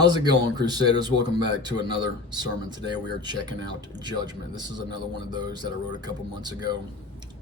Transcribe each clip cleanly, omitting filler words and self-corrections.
How's it going, Crusaders? Welcome back to another sermon. Today we are checking out Judgment. This is another one of those that I wrote a couple months ago.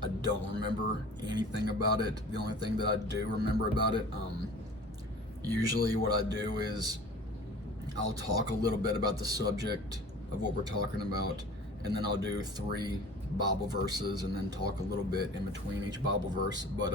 I don't remember anything about it. The only thing that I do remember about it, usually what I do is I'll talk a little bit about the subject of what we're talking about, and then I'll do 3 Bible verses and then talk a little bit in between each Bible verse. But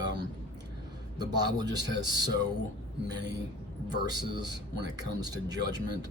the Bible just has so many verses when it comes to judgment.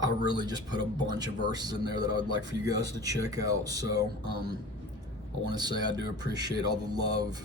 I really just put a bunch of verses in there that I would like for you guys to check out. So I want to say I do appreciate all the love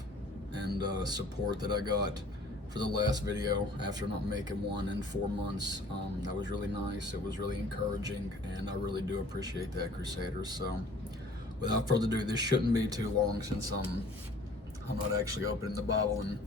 and support that I got for the last video after not making one in 4 months. That was really nice. It was really encouraging, and I really do appreciate that, Crusaders. So without further ado, this shouldn't be too long since I'm not actually opening the Bible and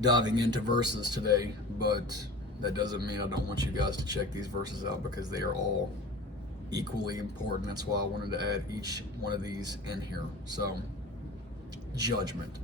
diving into verses today, but that doesn't mean I don't want you guys to check these verses out, because they are all equally important. That's why I wanted to add each one of these in here. So, judgment.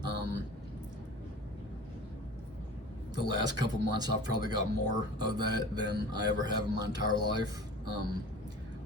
The last couple months I've probably got more of that than I ever have in my entire life.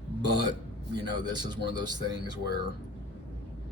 But, you know, this is one of those things where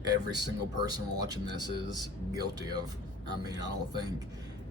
every single person watching this is guilty of. I mean, I don't think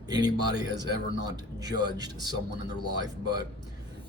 anybody has ever not judged someone in their life, but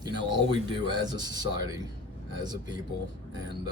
you know, all we do as a society, as a people, and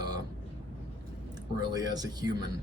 really as a human,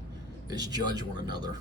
is judge one another.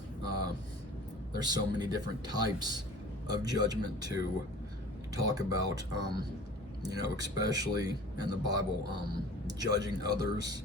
There's so many different types of judgment to talk about, you know, especially in the Bible, judging others,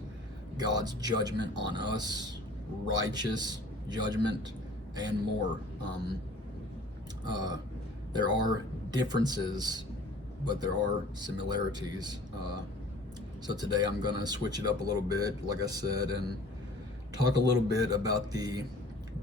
God's judgment on us, righteous judgment, and more. There are differences, but there are similarities. So today I'm gonna switch it up a little bit, like I said, and talk a little bit about the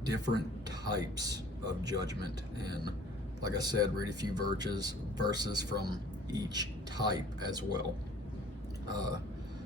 different types of judgment, and like I said, read a few verses from each type as well.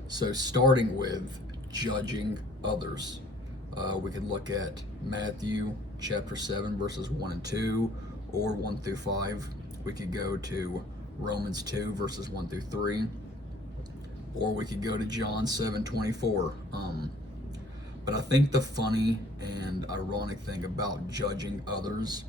So starting with judging others, we could look at Matthew chapter 7 verses 1 and 2, or 1 through 5. We could go to Romans 2 verses 1 through 3, or we could go to John 7:24. But I think the funny and ironic thing about judging others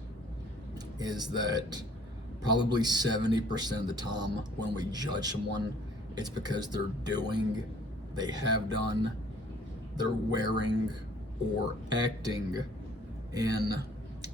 is that probably 70% of the time when we judge someone, it's because they have done, they're wearing, or acting in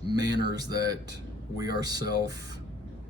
manners that we ourselves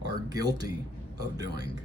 are guilty of doing.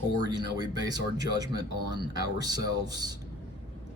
Or, you know, we base our judgment on ourselves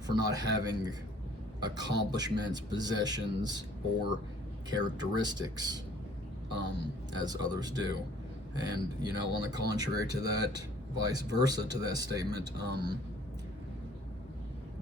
for not having accomplishments, possessions, or characteristics as others do. And, you know, on the contrary to that, vice versa to that statement,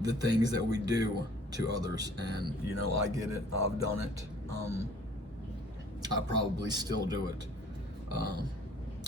the things that we do to others, and you know, I get it, I've done it, I probably still do it,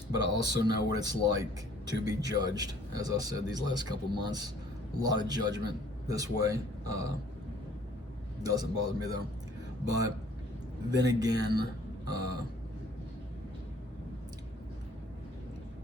but I also know what it's like to be judged. As I said, these last couple months, a lot of judgment this way. Doesn't bother me though. But then again,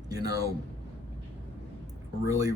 you know, really,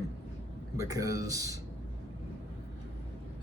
because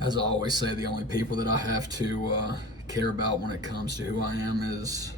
as I always say, the only people that I have to care about when it comes to who I am is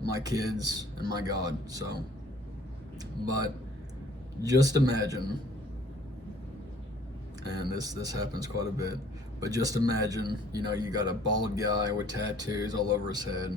my kids and my God. So, but just imagine, and this happens quite a bit, but just imagine, you know, you got a bald guy with tattoos all over his head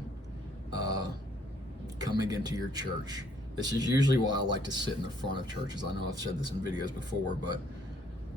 coming into your church. This is usually why I like to sit in the front of churches. I know I've said this in videos before, but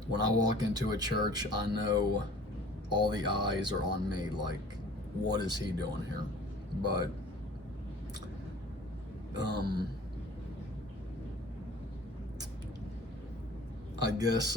when I walk into a church, I know all the eyes are on me, like, what is he doing here? But I guess,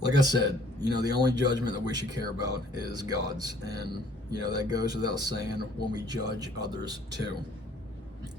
like I said, you know, the only judgment that we should care about is God's. And, you know, that goes without saying when we judge others too.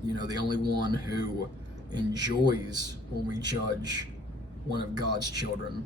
You know, the only one who enjoys when we judge one of God's children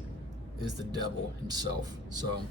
is the devil himself. So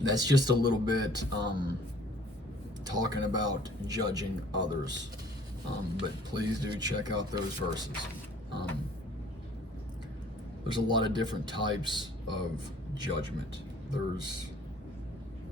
that's just a little bit talking about judging others. But please do check out those verses. Um, there's a lot of different types of judgment. There's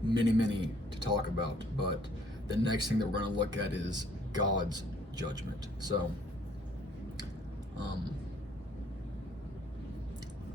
many to talk about, but the next thing that we're going to look at is God's judgment. So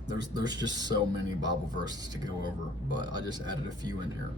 there's just so many Bible verses to go over, but I just added a few in here.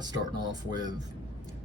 Starting off with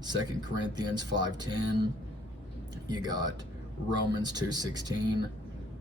2 Corinthians 5:10, you got Romans 2:16,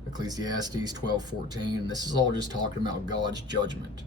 Ecclesiastes 12:14. This is all just talking about God's judgment.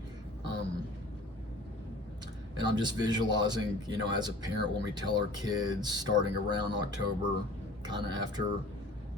And I'm just visualizing, as a parent, when we tell our kids starting around October, kind of after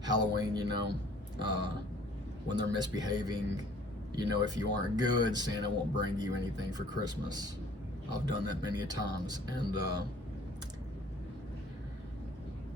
Halloween, when they're misbehaving, if you aren't good, Santa won't bring you anything for Christmas. I've done that many a times. And,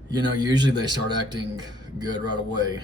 usually they start acting good right away.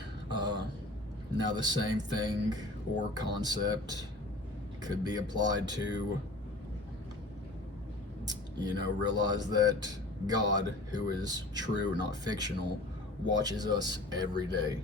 Now the same thing or concept could be applied to, realize that God, who is true, not fictional, watches us every day.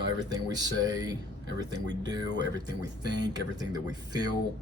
Everything we say, everything we do, everything we think, everything that we feel.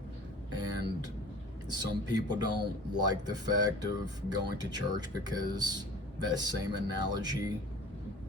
And some people don't like the fact of going to church because that same analogy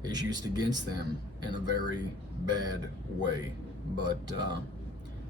is used against them in a very bad way. But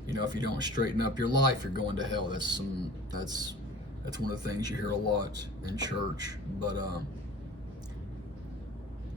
if you don't straighten up your life, you're going to hell. That's one of the things you hear a lot in church. But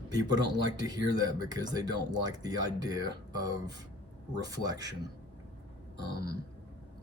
people don't like to hear that because they don't like the idea of reflection.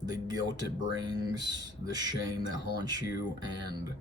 The guilt it brings, the shame that haunts you, and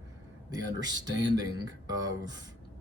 the understanding of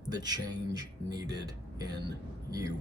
the change needed in you.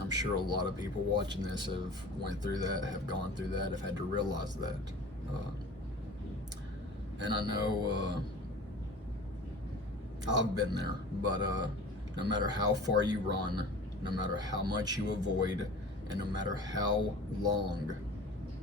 I'm sure a lot of people watching this have went through that, have gone through that, have had to realize that. And I know I've been there, but no matter how far you run, no matter how much you avoid, and no matter how long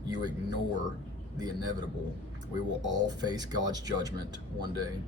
you ignore the inevitable, we will all face God's judgment one day.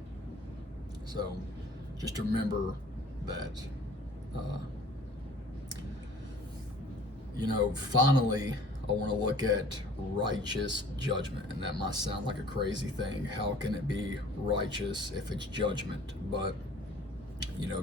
So just remember that. Finally, I want to look at righteous judgment, and that might sound like a crazy thing. How can it be righteous if it's judgment? But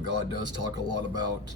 God does talk a lot about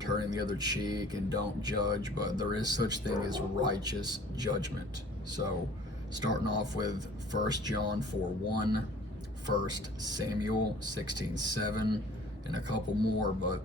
turning the other cheek and don't judge, but there is such thing as righteous judgment. So starting off with 1 John 4:1, 1 Samuel 16:7, and a couple more, but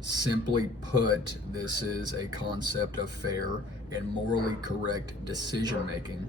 simply put, this is a concept of fair and morally correct decision making,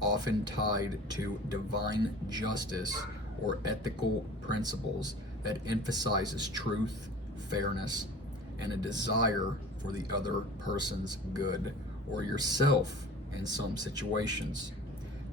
often tied to divine justice or ethical principles that emphasizes truth, fairness, and a desire for the other person's good or yourself in some situations.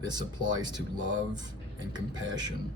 This applies to love and compassion,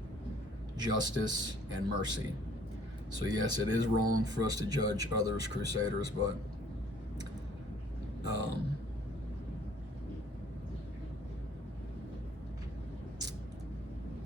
justice and mercy. So yes, it is wrong for us to judge others, Crusaders, but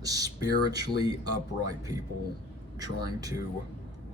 spiritually upright people trying to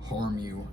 harm you,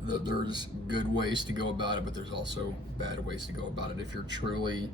there's good ways to go about it, but there's also bad ways to go about it. If you're truly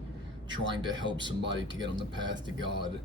trying to help somebody to get on the path to God,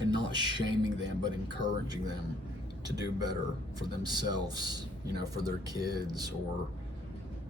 and not shaming them, but encouraging them to do better for themselves, for their kids or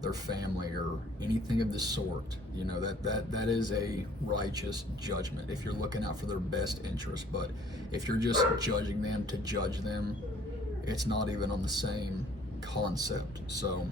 their family or anything of the sort, that is a righteous judgment if you're looking out for their best interest. But if you're just judging them to judge them, it's not even on the same concept. So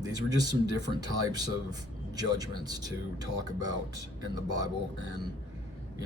these were just some different types of judgments to talk about in the Bible, and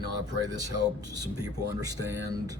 I pray this helped some people understand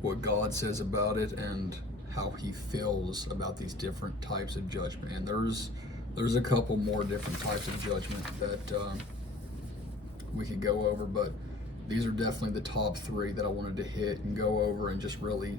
what God says about it and how he feels about these different types of judgment. And there's a couple more different types of judgment that we could go over, but these are definitely the top three that I wanted to hit and go over and just really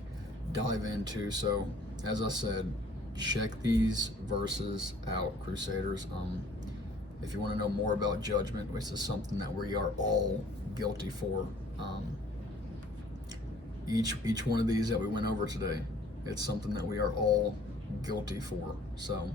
dive into. So as I said, check these verses out, Crusaders. If you want to know more about judgment, which is something that we are all guilty for, each one of these that we went over today, it's something that we are all guilty for. So,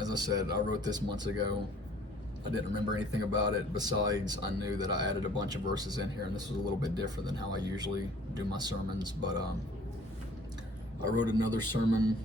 as I said, I wrote this months ago. I didn't remember anything about it besides I knew that I added a bunch of verses in here, and this was a little bit different than how I usually do my sermons. But I wrote another sermon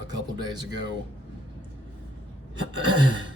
a couple days ago,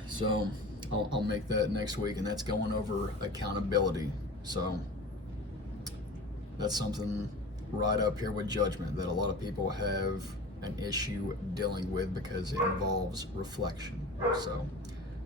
so I'll make that next week, and that's going over accountability. So that's something right up here with judgment that a lot of people have an issue dealing with because it involves reflection. So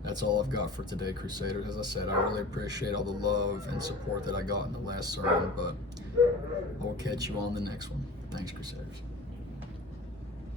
that's all I've got for today, Crusaders. As I said, I really appreciate all the love and support that I got in the last sermon, but I will catch you on the next one. Thanks, Crusaders.